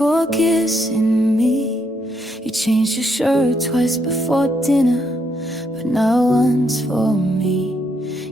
for kissing me. You changed your shirt twice before dinner, but not once for me.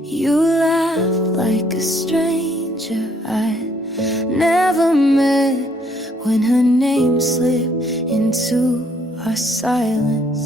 You laughed like a stranger I'd never met when her name slipped into our silence.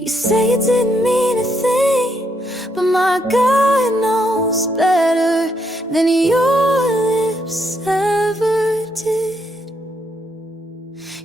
You say you didn't mean a thing, but my God knows better than your lips ever did.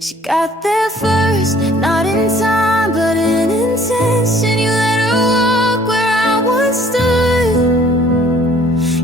She got there first, not in time, but in intention. You let her walk where I once stood.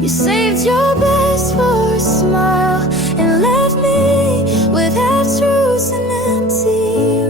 You saved your best for a smile and left me with half-truths and empty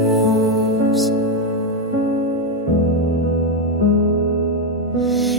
rooms.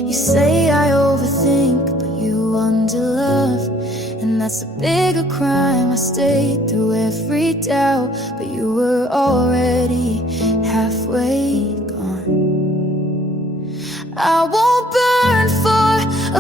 You say I overthink, but you underlove, and that's a bigger crime. I stayed through every doubt, but you were already halfway gone. I won't burn for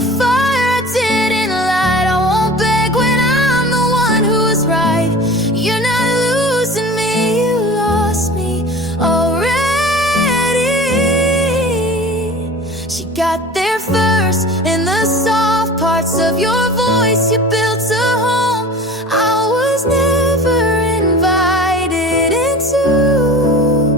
a fire I didn't light. I won't beg when I'm the one who's right. You're not losing me, you lost me already. She got there first, in the soft parts of your voice. You built a home I was never invited into.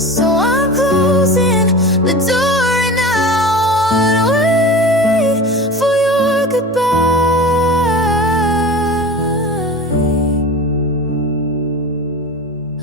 So I'm closing the door and I won't wait for your goodbye.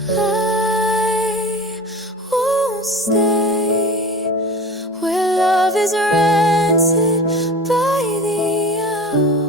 I won't stay where love is rented by the hour.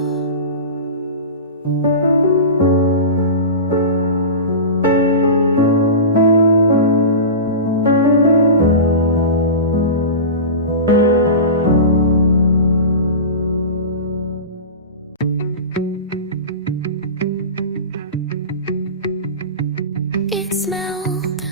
It smelled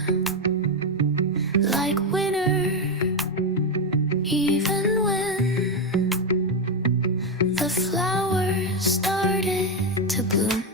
like winter, even when the flowers started to bloom.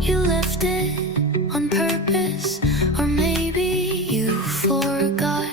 You left it on purpose, or maybe you forgot.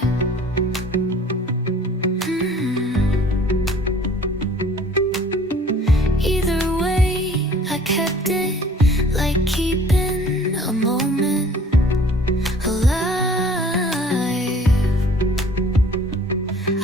Either way, I kept it, like keeping a moment alive.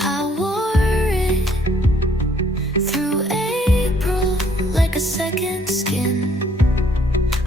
I wore it through April like a second skin.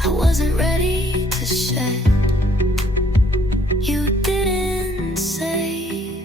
I wasn't ready to shed. You didn't say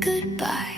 goodbye,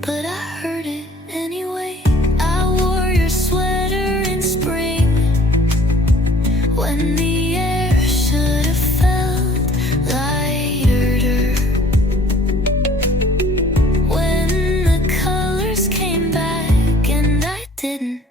but I heard it anyway. I wore your sweater in spring when the air should have felt lighter. When the colors came back and I didn't,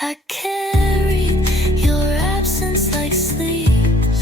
I carried your absence like sleeves,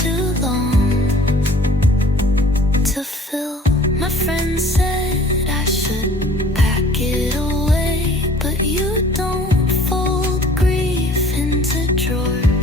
too long to fill. My friend said I should pack it away, but you don't fold grief into drawers.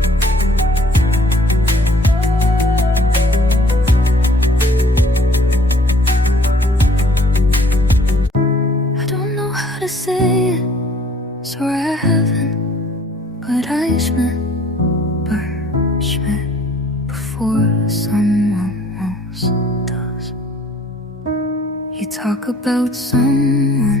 about someone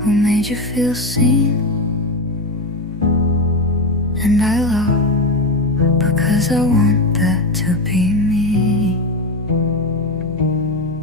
who made you feel seen. And I love because I want that to be me.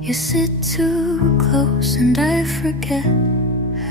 You sit too close and I forget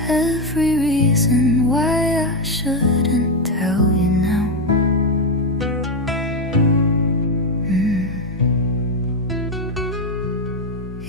every reason why I shouldn't tell you now.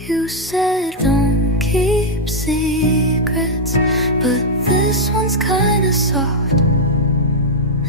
You said don't keep secrets, but this one's kinda soft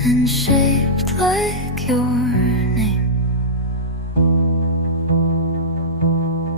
and shaped like your name.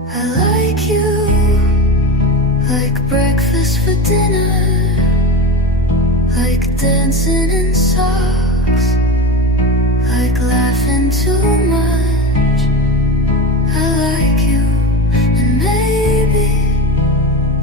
I like you, like breakfast for dinner, like dancing in socks, like laughing too much. I like you, and maybe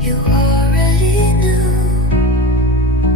you already knew,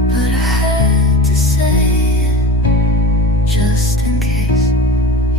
but I had to say it just in case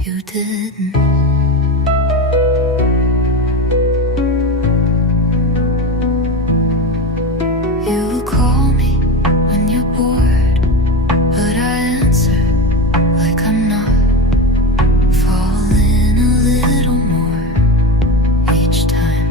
you didn't. You call me when you're bored, but I answer like I'm not. Falling a little more each time.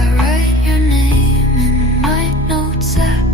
I write your name in my notes app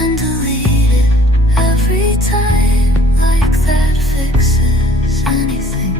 and delete it every time, like that fixes anything.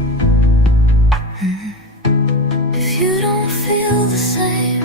If you don't feel the same,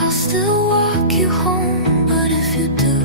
I'll still walk you home, but if you do,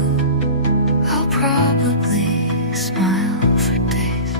I'll probably smile for days.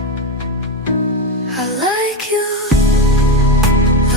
I like you,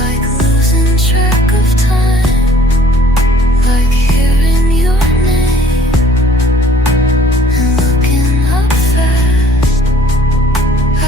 like losing track of time, like hearing your name and looking up fast.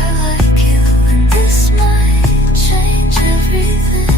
I like you, and this might change everything,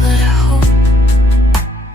but I hope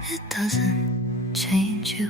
it doesn't change you.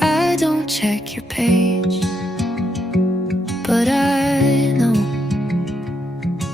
I don't check your page, but I know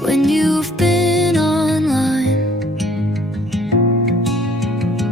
when you've been online.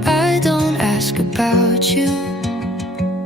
I don't ask about you,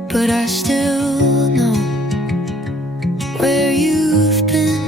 but I still know where you've been.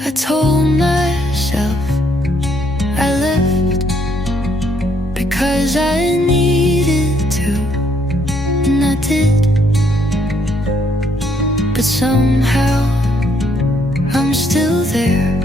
I told myself I left because I needed to, and I did, but somehow I'm still there.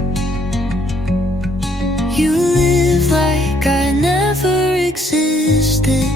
You live like I never existed,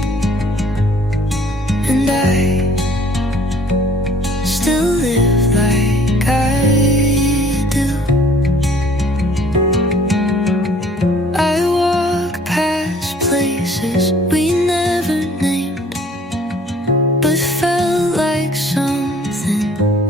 and I still live like I do. I walk past places we never named, but felt like something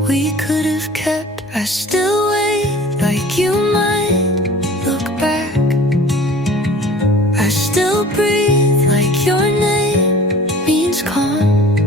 we could have kept. I still wait like you might look back. I still breathe like your name means calm.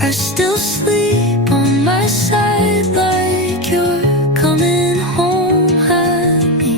I still sleep on my side like you're coming home at me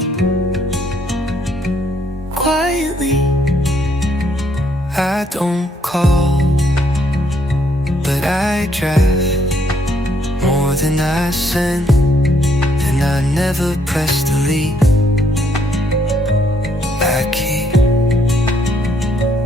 quietly. I don't call, but I draft more than I send, and I never press delete. I keep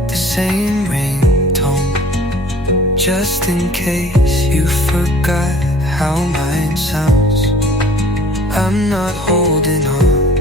the same ringtone just in case you forgot how mine sounds. I'm not holding on,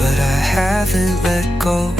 but I haven't let go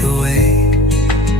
the way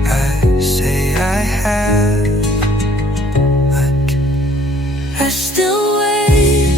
I say I have. Like I still wait,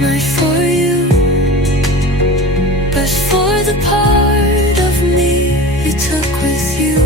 not for you, but for the part of me you took with you.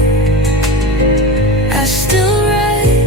I still write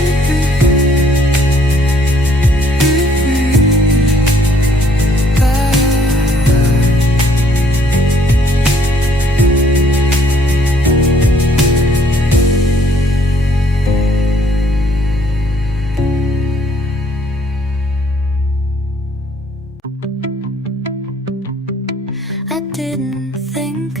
I didn't think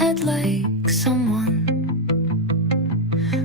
I'd like someone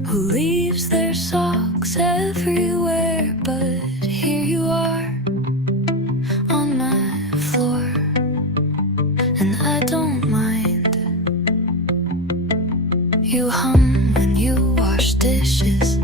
who leaves their socks everywhere, but here you are on my floor, and I don't mind. You hum when you wash dishes,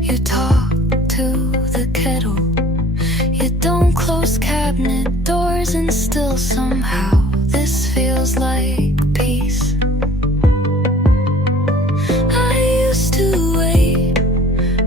you talk to the kettle, you don't close cabinet doors, and still somehow this feels like peace. I used to wait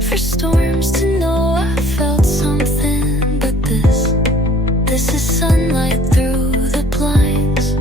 for storms to know I felt something, but this is sunlight through the blinds.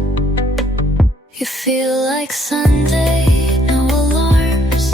You feel like Sunday, no alarms,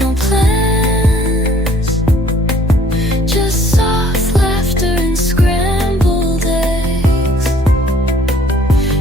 no plans, just soft laughter and scrambled eggs.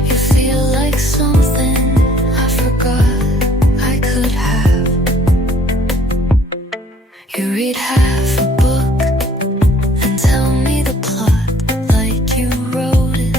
You feel like something I forgot I could have. You read half a book and tell me the plot like you wrote it.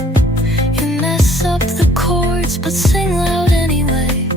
You mess up the chords but sing loud anyway.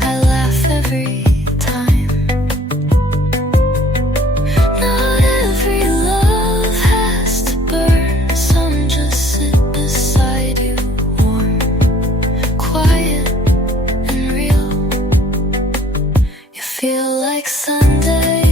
I laugh every time. Not every love has to burn. Some just sit beside you, warm, quiet and real. You feel like Sunday,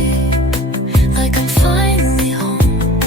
like I'm finally home,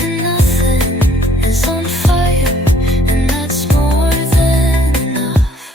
and nothing is on fire, and that's more than enough.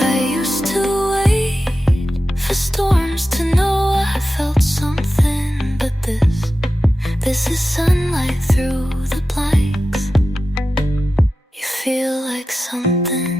I used to wait for storms to know I felt something, but this is sunlight through the blanks. You feel like something,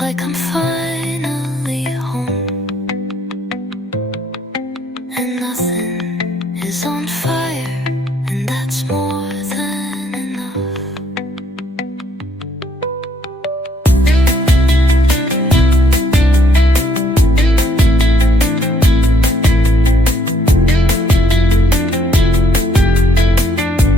like I'm finally home, and nothing is on fire, and that's more than enough.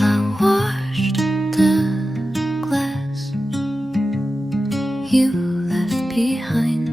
I washed the glass you left behind,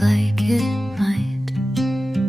like it might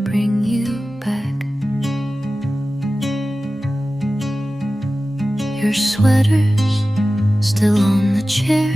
bring you back. Your sweater's still on the chair.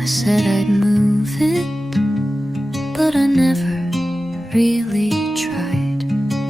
I said I'd move it, but I never really tried.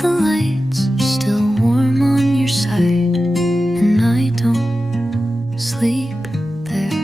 The lights still warm on your side, and I don't sleep there.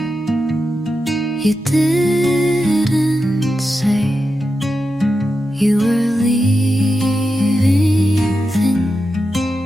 You didn't say you were leaving,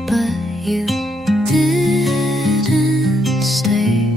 but you didn't stay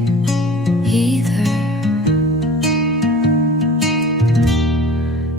either.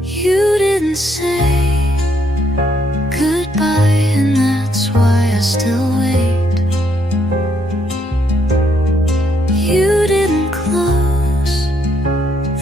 You didn't say goodbye, and that's why I still wait. You didn't close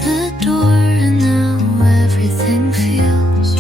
the door, and now everything feels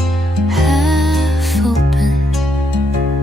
half open.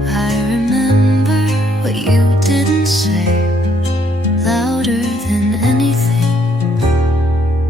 I remember what you didn't say, louder than anything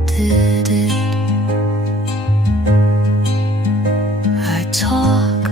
did it. I talk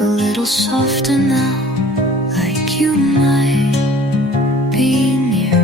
a little softer now, like you might be near.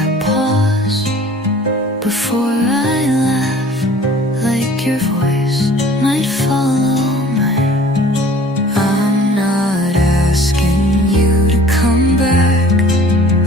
I pause before I laugh, like your voice might follow mine. I'm not asking you to come back,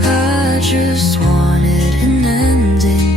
I just wanted an ending.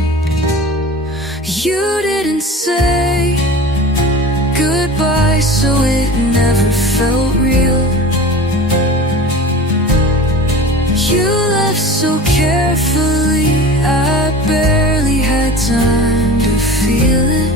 You didn't say goodbye, so it never felt real. You left so carefully, I barely had time to feel it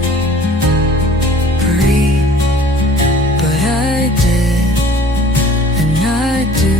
breathe. But I did, and I do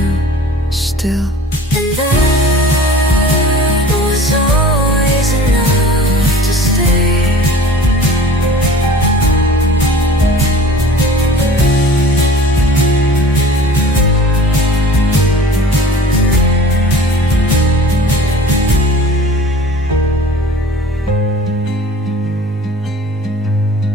still. And that was always enough to stay.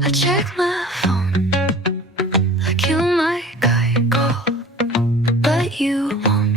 I check my phone, like you might get called, but you won't,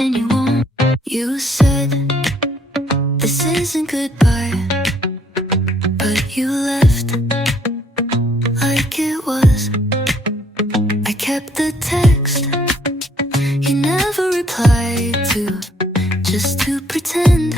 and you won't. You said this isn't goodbye, but you left like it was. I kept the text you never replied to, just to pretend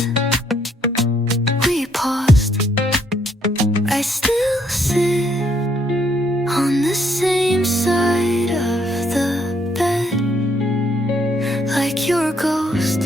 we paused. I still sit on the same side of the bed, like your ghost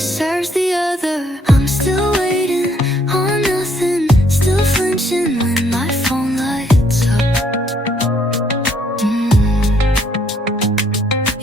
serves the other. I'm still waiting on nothing, still flinching when my phone lights up.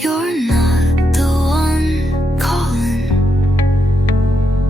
You're not the one calling,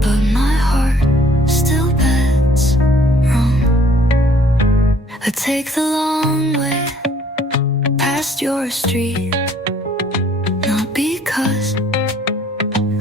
but my heart still bets wrong. I take the long way past your street, not because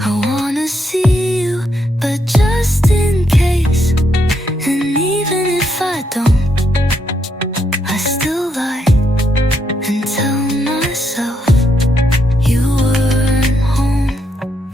I wanna see you, but just in case. And even if I don't, I still lie and tell myself you weren't home.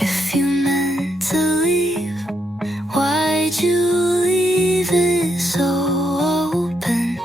If you meant to leave, why'd you leave it so open?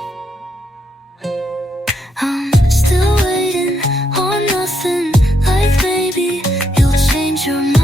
I'm still waiting on nothing, like maybe you'll change your mind.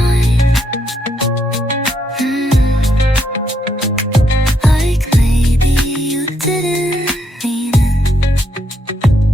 Like maybe you didn't mean it,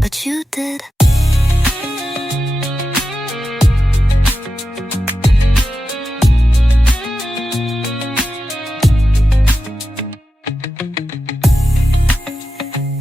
but you did.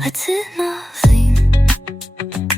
I did nothing,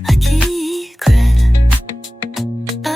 I keep credit, I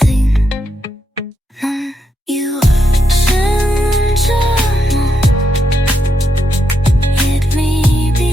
think you change your mind. It maybe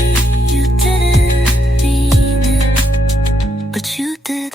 you didn't mean it, but you did.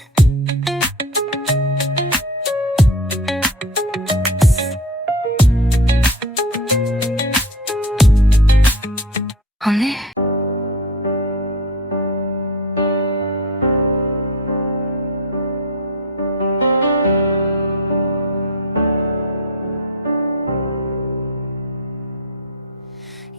Only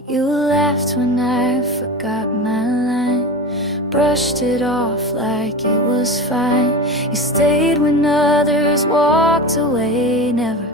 you laughed when I forgot my line, brushed it off like it was fine. You stayed when others walked away, never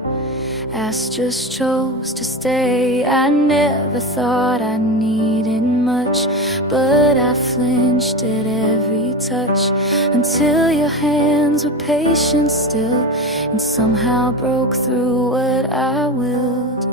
asked, just chose to stay. I never thought I needed much, but I flinched at every touch, until your hands were patient still, and somehow broke through what I willed.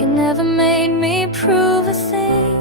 You never made me prove a thing,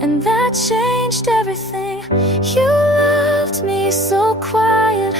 and that changed everything. You loved me so quiet,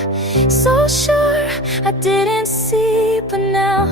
so sure I didn't see, but now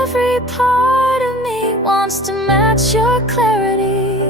every part of me wants to match your clarity.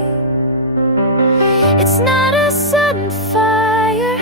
It's not a sudden fire,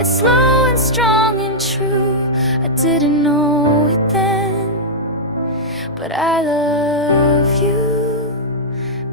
it's slow and strong and true. I didn't know it then, but I love you,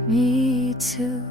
me too.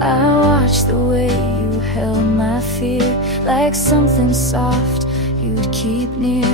I watched the way you held my fear, like something soft you'd keep near.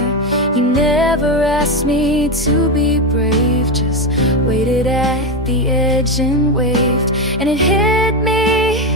You never asked me to be brave, just waited at the edge and waved. And it hit me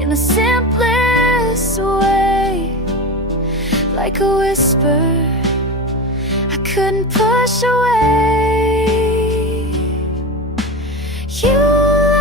in the simplest way, like a whisper I couldn't push away. You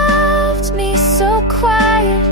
loved me so quiet,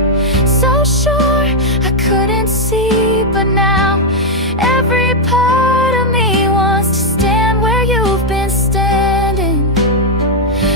so sure I couldn't see, but now every part of me wants to stand where you've been standing.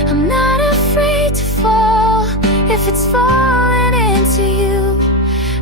I'm not afraid to fall if it's falling into you.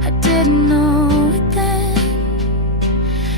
I didn't know it then,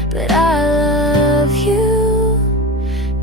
but I love you,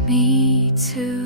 me too.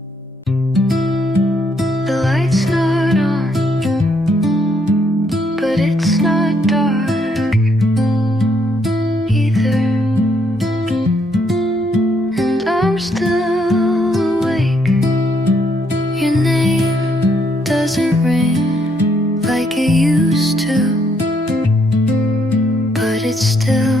It still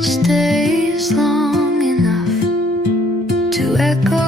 stays long enough to echo.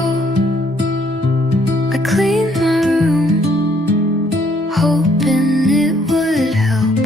I cleaned my room, hoping it would help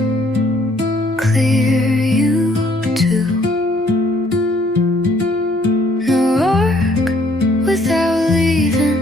clear you too. No arc without leaving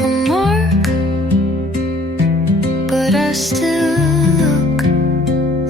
a mark, but I still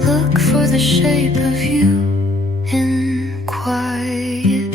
look for the shape of you in quiet.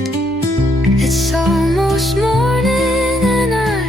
It's almost morning and I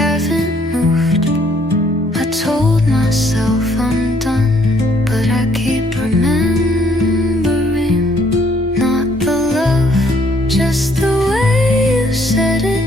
haven't moved. I told myself I'm done, but I keep remembering not the love, just the way you said it,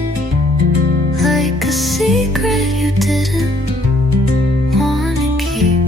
like a secret you didn't wanna keep.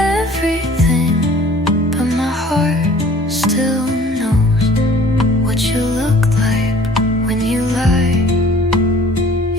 Everything, but my heart still knows what you look like when you lie.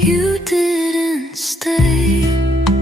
You didn't stay,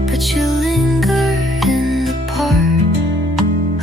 but you linger in the part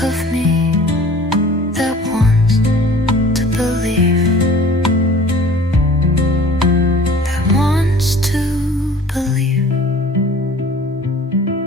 of me that wants to believe, that wants to believe.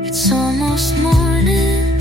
It's almost morning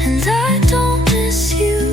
and I don't miss you,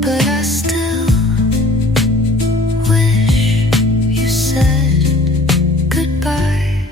but I still wish you said goodbye.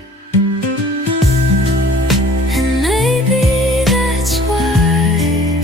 And maybe that's why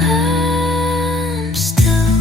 I'm still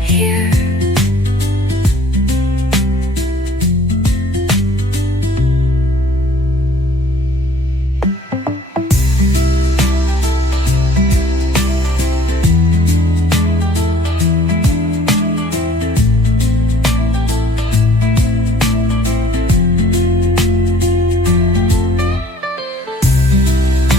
here.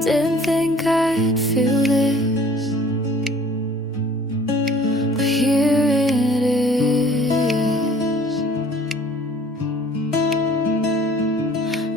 Didn't think I'd feel this, but here it is.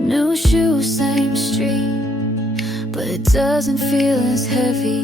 New shoes, same street, but it doesn't feel as heavy.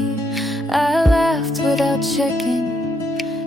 I laughed without checking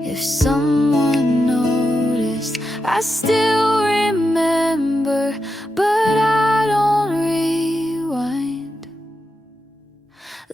if someone noticed. I still remember, but I don't rewind.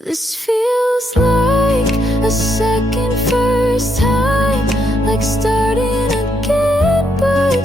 This feels like a second first time, like starting again, but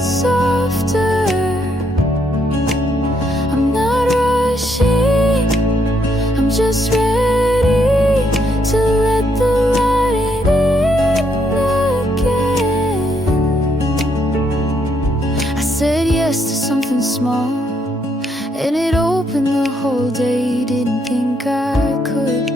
small, and it opened the whole day. Didn't think I could,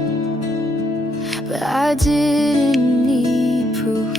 but I didn't need proof.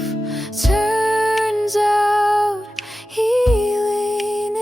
Turns out healing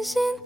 isn't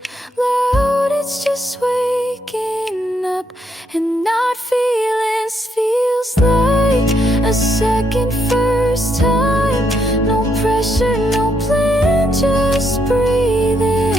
loud, it's just waking up and not feelings. Feels like a second first time. No pressure, no plan, just breathing.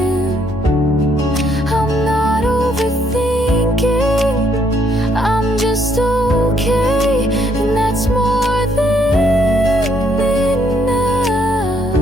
I'm not overthinking, I'm just okay, and that's more than enough.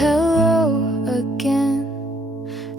Hello again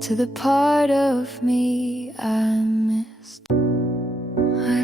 to the part of me I missed. I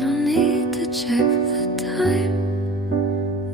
don't need to check the time,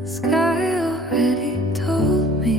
the sky already told me,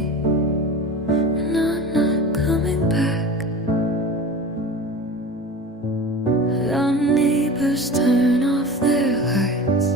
and I'm not coming back. Our neighbors turn off their lights,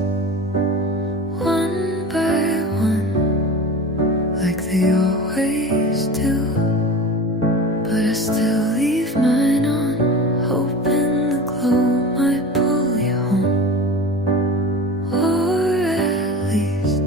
one by one, like they always do, but I still leave mine on, hoping the glow might pull you home, or at least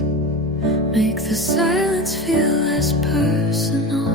make the silence feel less personal.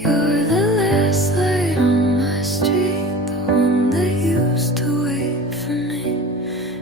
You're the last light on my street, the one that used to wait for me.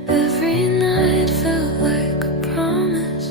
Every night felt like a promise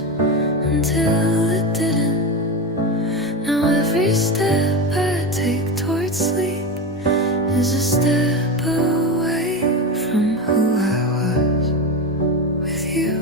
until it didn't. Now every step I take towards sleep is a step away from who I was with you.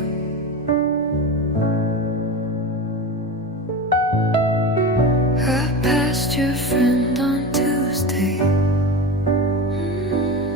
I passed your friend on Tuesday.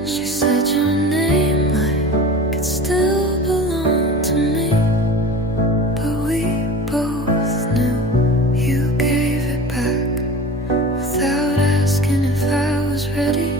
She said your name like it still belonged to me, but we both knew you gave it back without asking if I was ready.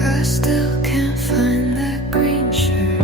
I still can't find that green shirt,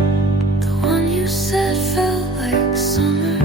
the one you said felt like summer.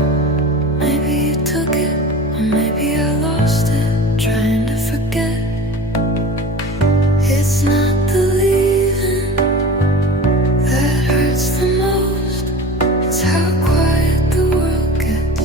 Maybe you took it, or maybe I lost it, trying to forget. It's not the leaving that hurts the most, it's how quiet the world gets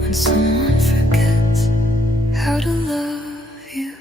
when someone forgets how to love you.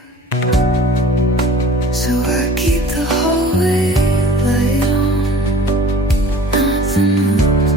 So I keep the hallway light on, nothing moves.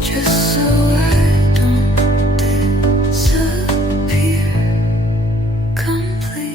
Just so I don't disappear completely.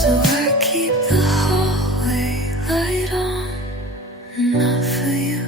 So I keep the hallway light on, not for you,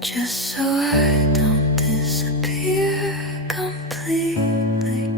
just so I don't disappear completely.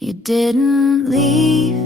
You didn't leave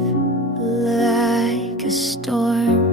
like a storm,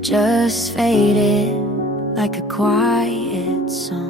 just faded like a quiet song.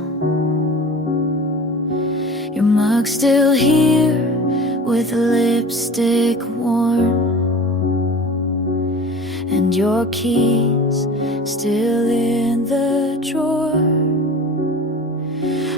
Your mug's still here with lipstick warm, and your keys still in the drawer.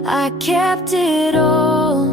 I kept it all,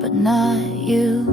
but not you.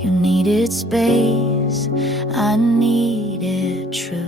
You needed space, I needed truth.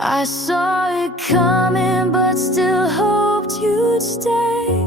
I saw it coming, but still hoped you'd stay.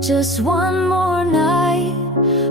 Just one more night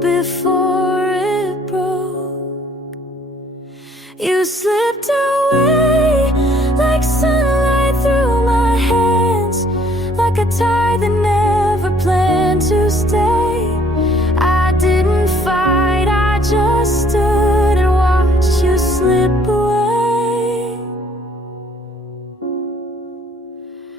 before it broke. You slipped away like sunlight through my hands, like a tide that never planned to stay. I did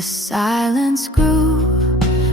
The silence grew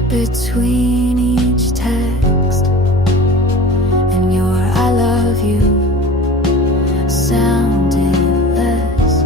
between each text, and your I love you sounded less.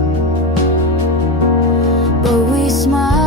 But we smiled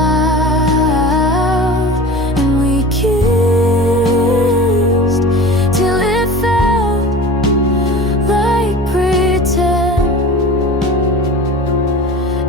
and we kissed till it felt like pretend.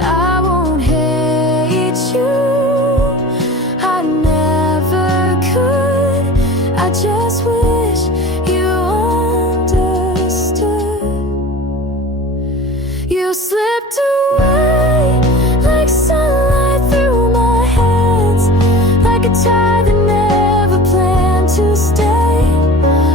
I won't hate you, I never could. I just wish you understood. You slipped away like sunlight through my hands, like a tide that never planned to stay.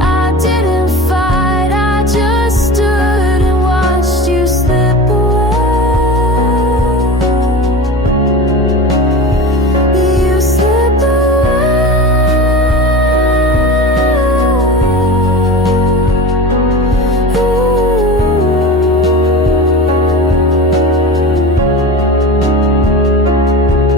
I didn't fight, I just stood and watched you slip away. You slip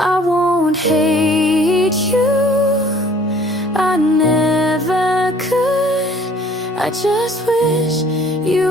I won't hate you, I never could. I just wish you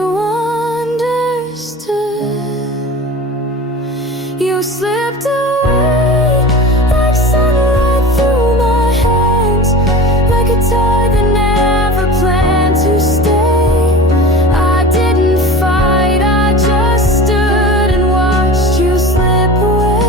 understood. You slipped away like sunlight through my hands, like a tide that never planned to stay. I didn't fight, I just stood and watched you slip away.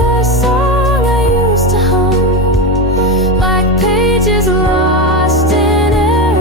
The song I used to hum, like pages lost in air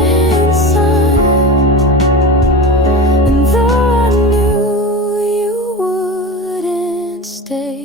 and sun. And though I knew you wouldn't stay,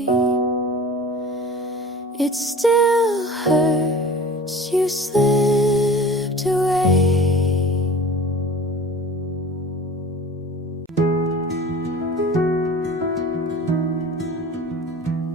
it still hurts. You slipped away.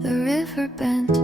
The river bent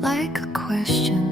like a question,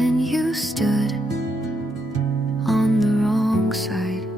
and you stood on the wrong side,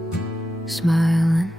smiling.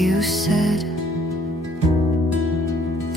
You said,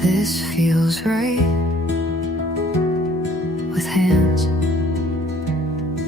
"This feels right," with hands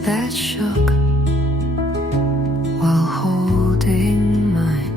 that shook while holding mine.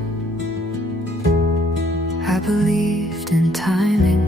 I believed in timing,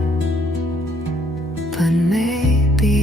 but maybe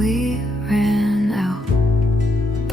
we ran out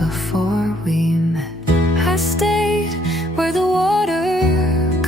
before we met. I stayed where the water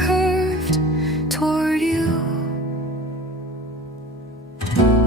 curved toward you.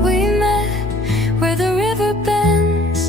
We met where the river bends,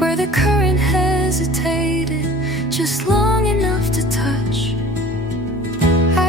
where the current hesitated just long enough to touch.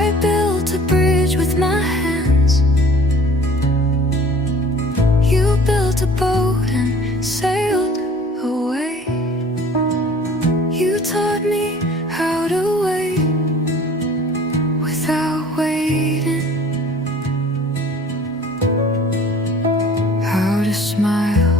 I built a bridge with my hands. You built a boat and sailed away. You taught me how to wait without waiting, how to smile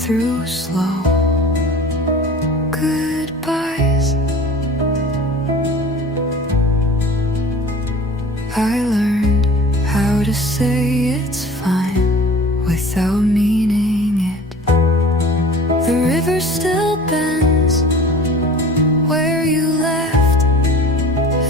through slow goodbyes. I learned how to say it's fine without meaning it. The river still bends where you left,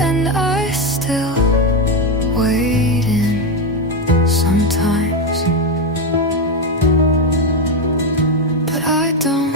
and I still waiting sometimes. But I don't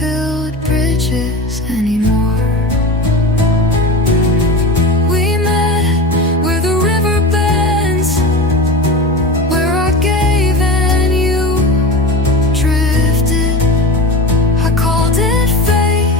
build bridges anymore. We met where the river bends, where I gave and you drifted. I called it fate,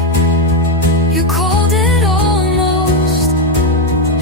you called it almost,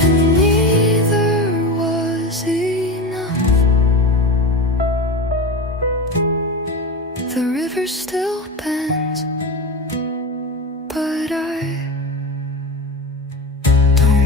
and neither was enough. The river still bends, but I don't.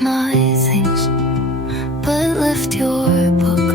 my things, but left your book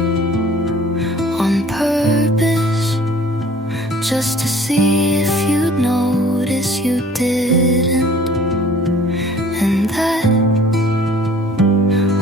on purpose, just to see if you'd notice. You didn't, and that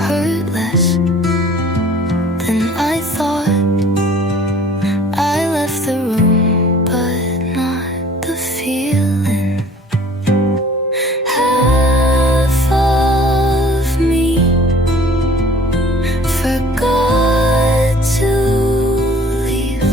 hurt less than I thought. I left the room, but not the feeling. Half of me forgot to leave.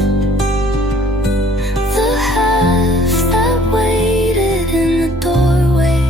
The half that waited in the doorway,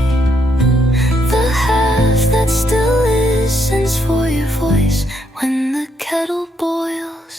the half that still listens for your voice when the kettle boils.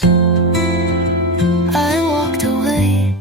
I walked away,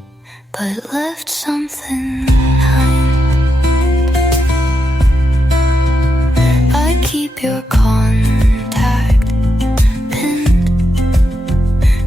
but left something behind. I keep your contact pinned,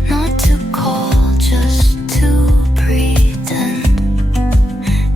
not to call, just to pretend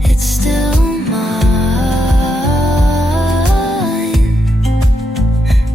it's still mine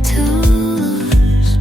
to lose.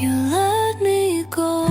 You let me go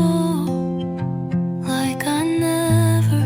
like I never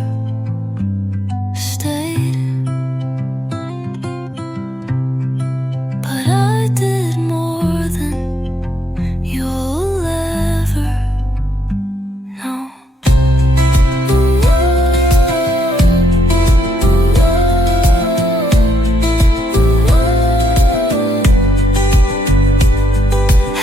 stayed, but I did more than you'll ever know.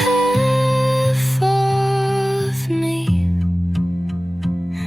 Half of me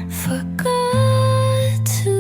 forgot to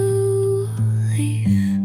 leave,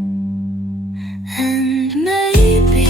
and maybe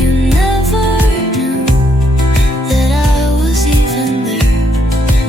you never knew that I was even there,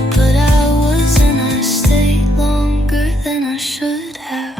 but I was, and I stayed longer than I should have,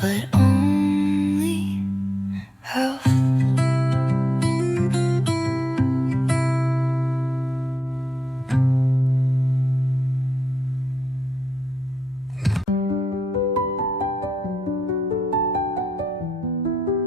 but only half.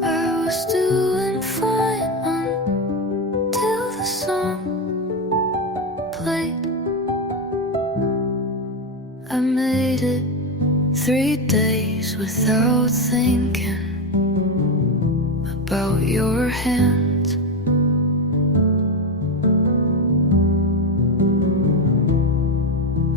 I was doing fine until the song played. I made it 3 days without thinking about your hands.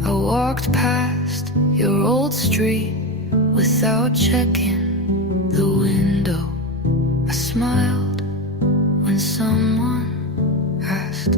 I walked past your old street without checking the window. I smiled when someone asked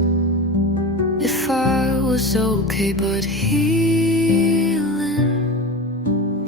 if I was okay, but healing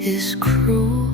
is cruel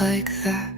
like that.